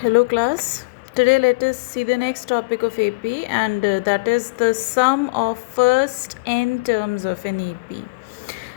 Hello class. Today let us see the next topic of AP and that is the sum of first n terms of an AP.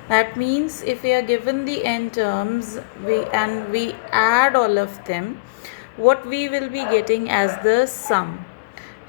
That means if we are given the n terms we add all of them, what we will be getting as the sum.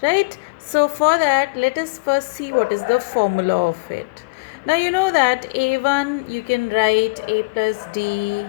Right? So for that let us first see what is the formula of it. Now you know that A1 you can write A plus D,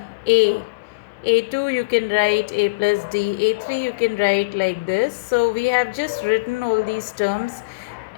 A2 you can write A plus D, A3 you can write like this. So we have just written all these terms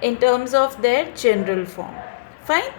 in terms of their general form. Fine.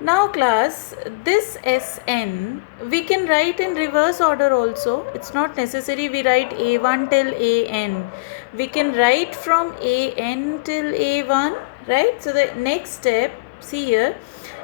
Now class, this Sn we can write in reverse order also. It's not necessary we write A1 till An. We can write from An till A1, right? So the next step, see here,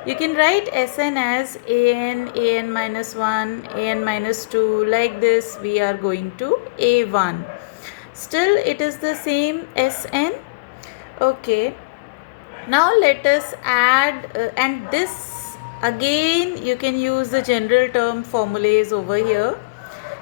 you can write Sn as An minus 1, An minus 2, like this we are going to A1. Still it is the same Sn. Okay. Now let us add and this again you can use the general term formulas over here.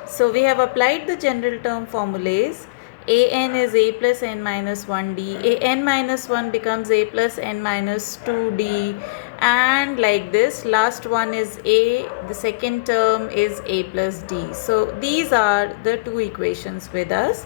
So we have applied the general term formulas. An is a plus n minus 1d, an minus 1 becomes a plus n minus 2d, and like this last one is a, the second term is a plus d. So these are the two equations with us.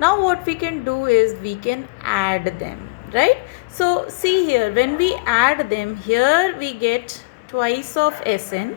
Now what we can do is we can add them, right? So see here, when we add them, here we get twice of Sn.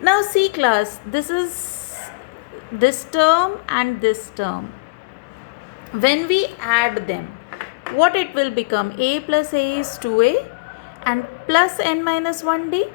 Now see class, this is this term and this term. When we add them, what it will become? A plus A is 2A and plus n minus 1d.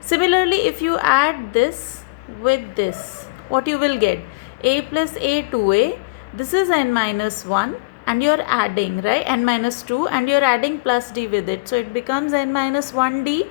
Similarly, if you add this with this, what you will get? A plus A 2A, this is n minus 1 and you are adding, right, n minus 2, and you are adding plus d with it. So it becomes n minus 1d.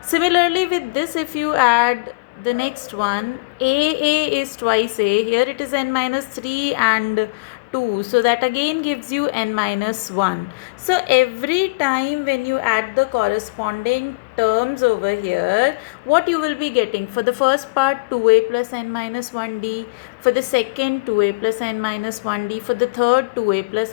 Similarly with this, if you add the next one, a is twice a, here it is n minus 3 and 2, so that again gives you n minus 1. So every time when you add the corresponding terms over here, what you will be getting? For the first part 2a plus n minus 1d, for the second 2a plus n minus 1d, for the third 2a plus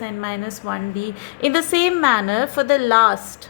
n minus 1d. In the same manner for the last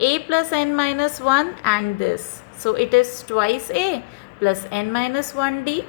a plus n minus 1 and this. So it is twice a plus n minus 1d.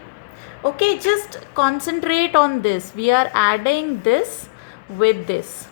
Okay, just concentrate on this. We are adding this with this.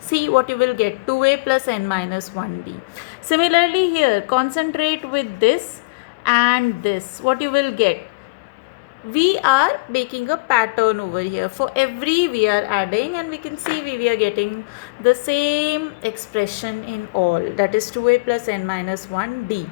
See what you will get, 2a plus n minus 1d. Similarly here, concentrate with this and this. What you will get? We are making a pattern over here. For every we are adding, and we can see we are getting the same expression in all, that is 2a plus n minus 1d.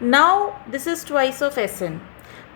Now this is twice of Sn.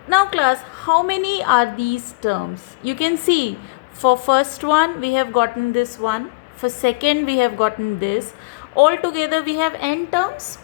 Now class, how many are these terms? You can see for first one we have gotten this one, for second we have gotten this. Altogether we have n terms.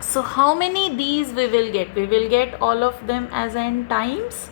So how many these we will get? We will get all of them as n times.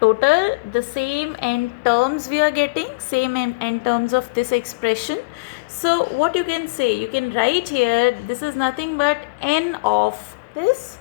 Total the same n terms we are getting, same n terms of this expression. So what you can say, you can write here, this is nothing but n of this,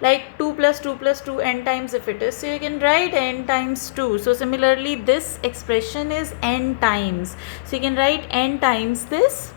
like 2 plus 2 plus 2 n times if it is. So you can write n times 2. So similarly this expression is n times. So you can write n times this.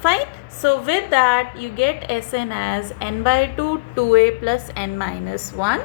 Fine. So with that you get Sn as n by 2 2a plus n minus 1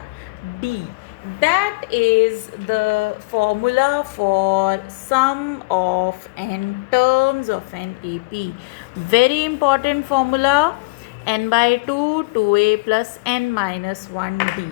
d. That is the formula for sum of n terms of an AP. Very important formula, n by 2 2a plus n minus 1 d.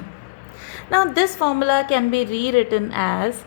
Now this formula can be rewritten as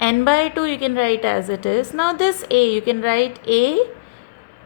n by 2 you can write as it is. Now this a you can write a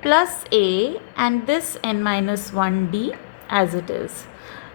plus a and this n minus 1d as it is.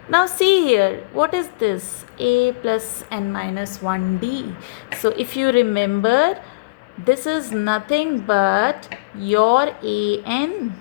Now see here, what is this? A plus n minus 1d. So if you remember, this is nothing but your an.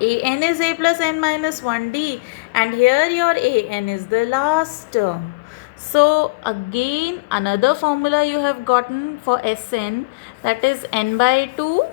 An is a plus n minus 1d, and here your an is the last term. So again another formula you have gotten for Sn, that is n by 2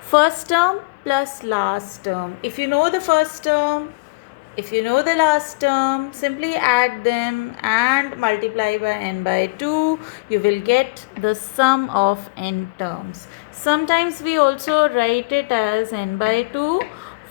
first term plus last term. If you know the first term, If you know the last term, simply add them and multiply by n by 2. You will get the sum of n terms. Sometimes we also write it as n by 2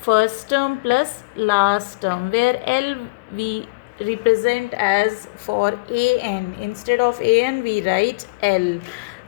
first term plus last term, where L we represent as for an. Instead of an we write L.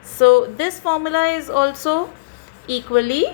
So this formula is also equally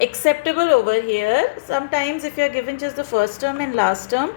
acceptable over here. Sometimes if you are given just the first term and last term,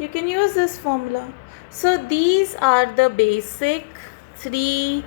you can use this formula. So these are the basic three,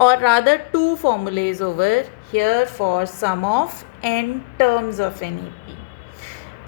or rather two formulas over here for sum of n terms of an AP.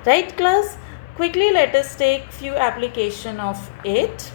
Right, class? Quickly let us take few application of it.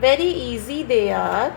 Very easy they are.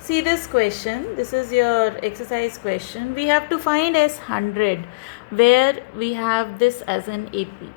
See this question, this is your exercise question. We have to find S100 where we have this as an AP.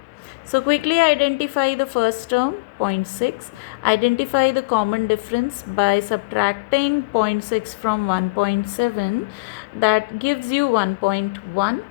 So quickly identify the first term 0.6. Identify the common difference by subtracting 0.6 from 1.7. That gives you 1.1.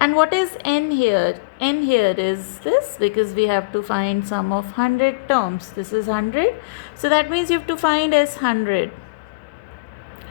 And what is n here? N here is this, because we have to find sum of 100 terms. This is 100. So that means you have to find S100.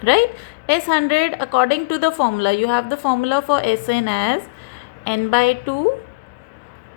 Right? S100, according to the formula, you have the formula for Sn as n by 2,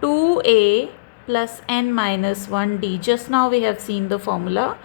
2a plus n minus 1d. Just now we have seen the formula.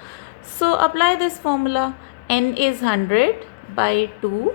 So apply this formula. N is 100 by 2,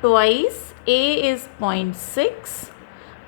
twice a is 0.6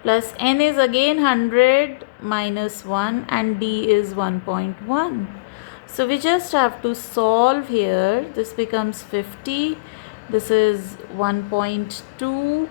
plus n is again 100 minus 1 and d is 1.1. So we just have to solve here. This becomes 50. This is 1.2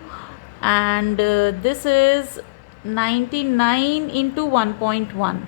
and this is 99 into 1.1.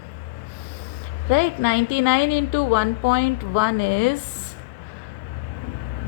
Right? 99 into 1.1 is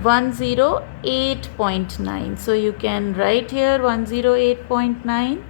108.9. So you can write here 108.9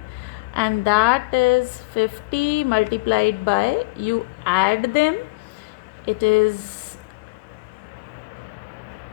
and that is 50 multiplied by, you add them, it is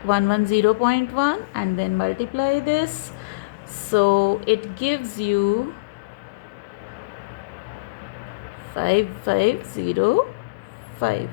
110.1 and then multiply this. So it gives you 5505.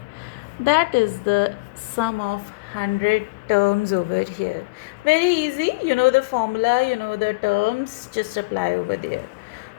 That is the sum of 100 terms over here. Very easy. You know the formula, you know the terms, just apply over there.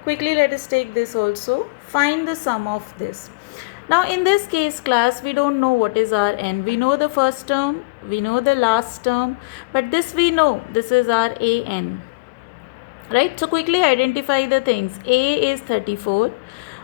Quickly let us take this also. Find the sum of this. Now in this case, class, we don't know what is our n. We know the first term, we know the last term, but this we know, this is our an. Right? So quickly identify the things. A is 34.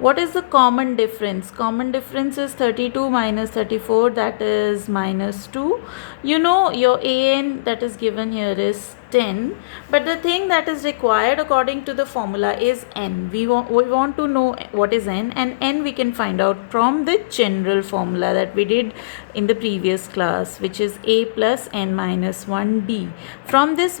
What is the common difference? Common difference is 32 minus 34, that is minus 2. You know your an that is given here is 10, but the thing that is required according to the formula is n. We want to know what is n, and n we can find out from the general formula that we did in the previous class, which is a plus n minus 1d. From this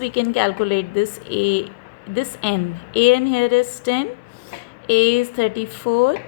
we can calculate this n. An here is 10. A is 34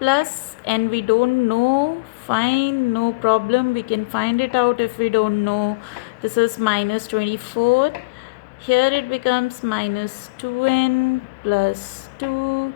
plus n we don't know, fine, no problem, we can find it out if we don't know. This is minus 24. Here it becomes minus 2n plus 2.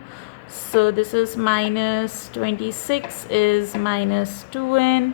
So this is minus 26 is minus 2n.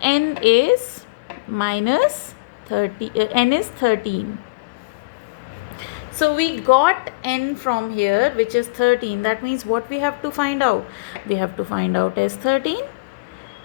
N is minus 30. N is 13. So we got n from here, which is 13. That means what we have to find out? We have to find out as 13.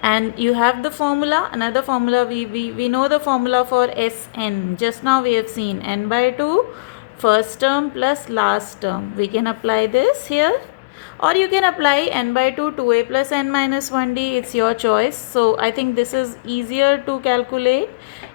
And you have the formula, another formula, we know the formula for Sn. Just now we have seen n by 2, first term plus last term. We can apply this here. Or you can apply n by 2, 2a plus n minus 1d. It's your choice. So I think this is easier to calculate.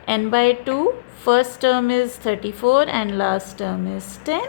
N by 2. First term is 34 and last term is 10.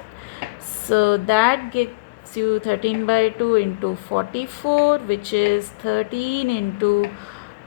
So that gives you 13 by 2 into 44, which is 13 into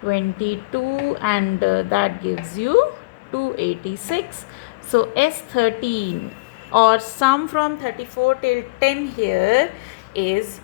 22, and that gives you 286. So S13, or sum from 34 till 10 here, is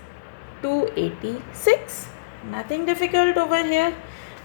286. Nothing difficult over here.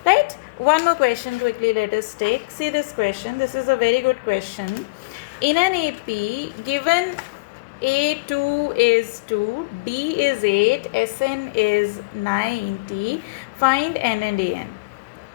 Right? One more question quickly let us take. See this question. This is a very good question. In an AP, given A2 is 2, D is 8, Sn is 90. Find n and an.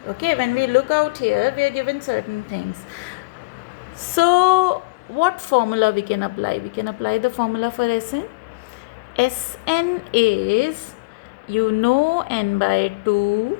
Okay, when we look out here, we are given certain things. So, what formula we can apply? We can apply the formula for Sn. Sn is, you know, n by 2,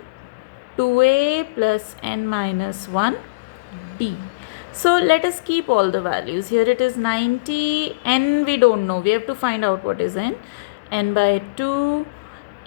2a plus n minus 1 d. So let us keep all the values. Here it is 90, n we don't know. We have to find out what is n. N by 2,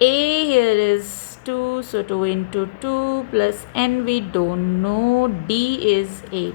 a here is 2, so 2 into 2 plus n we don't know, d is 8.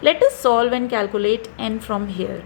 Let us solve and calculate n from here,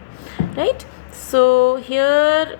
right? So here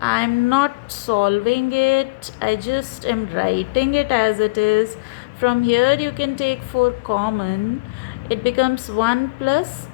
I'm not solving it, I just am writing it as it is. From here you can take 4 common, it becomes 1 plus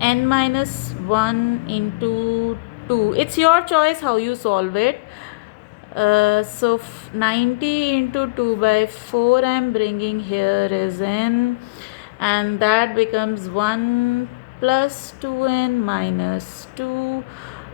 n minus 1 into 2. It's your choice how you solve it. So 90 into 2 by 4 I'm bringing here is n, and that becomes 1 plus 2n minus 2.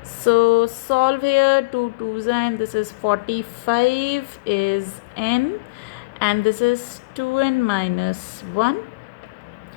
So solve here, 2 2s, and this is 45 is n, and this is 2n minus 1,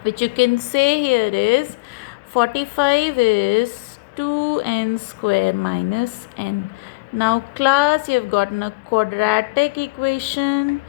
which you can say here is 45 is 2n square minus n. Now class, you have gotten a quadratic equation.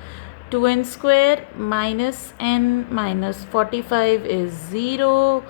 2n square minus n minus 45 is 0,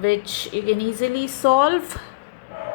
which you can easily solve.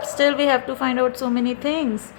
Still we have to find out so many things.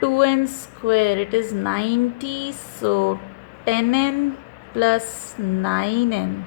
2n square, it is 90, so 10n plus 9n.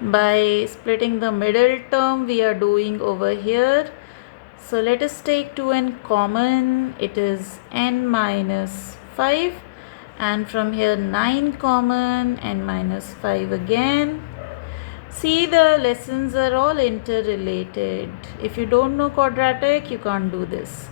By splitting the middle term we are doing over here. So let us take 2n common, it is n minus 5, and from here 9 common, n minus 5 again. See, the lessons are all interrelated. If you don't know quadratic, you can't do this.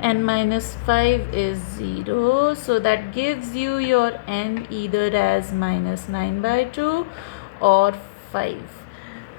N minus 5 is 0, so that gives you your n either as minus 9 by 2 or 5.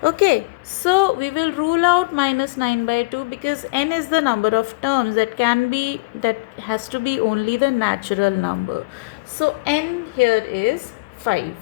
Okay, so we will rule out minus 9 by 2 because n is the number of terms that has to be only the natural number. So n here is 5.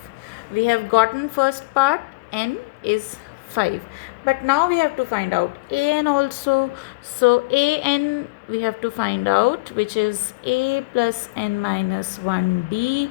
We have gotten first part, n is 5. But now we have to find out an also. So an we have to find out, which is a plus n minus 1d.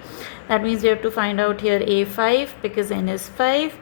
That means we have to find out here a5 because n is 5.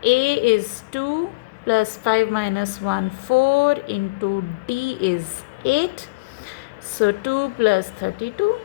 A is 2 plus 5 minus 1, 4 into d is 8. So 2 plus 32,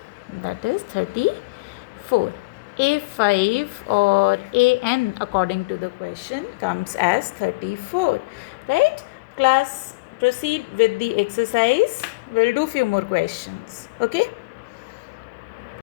that is 34. A5 or an according to the question comes as 34, right? Class, proceed with the exercise. We'll do few more questions, okay?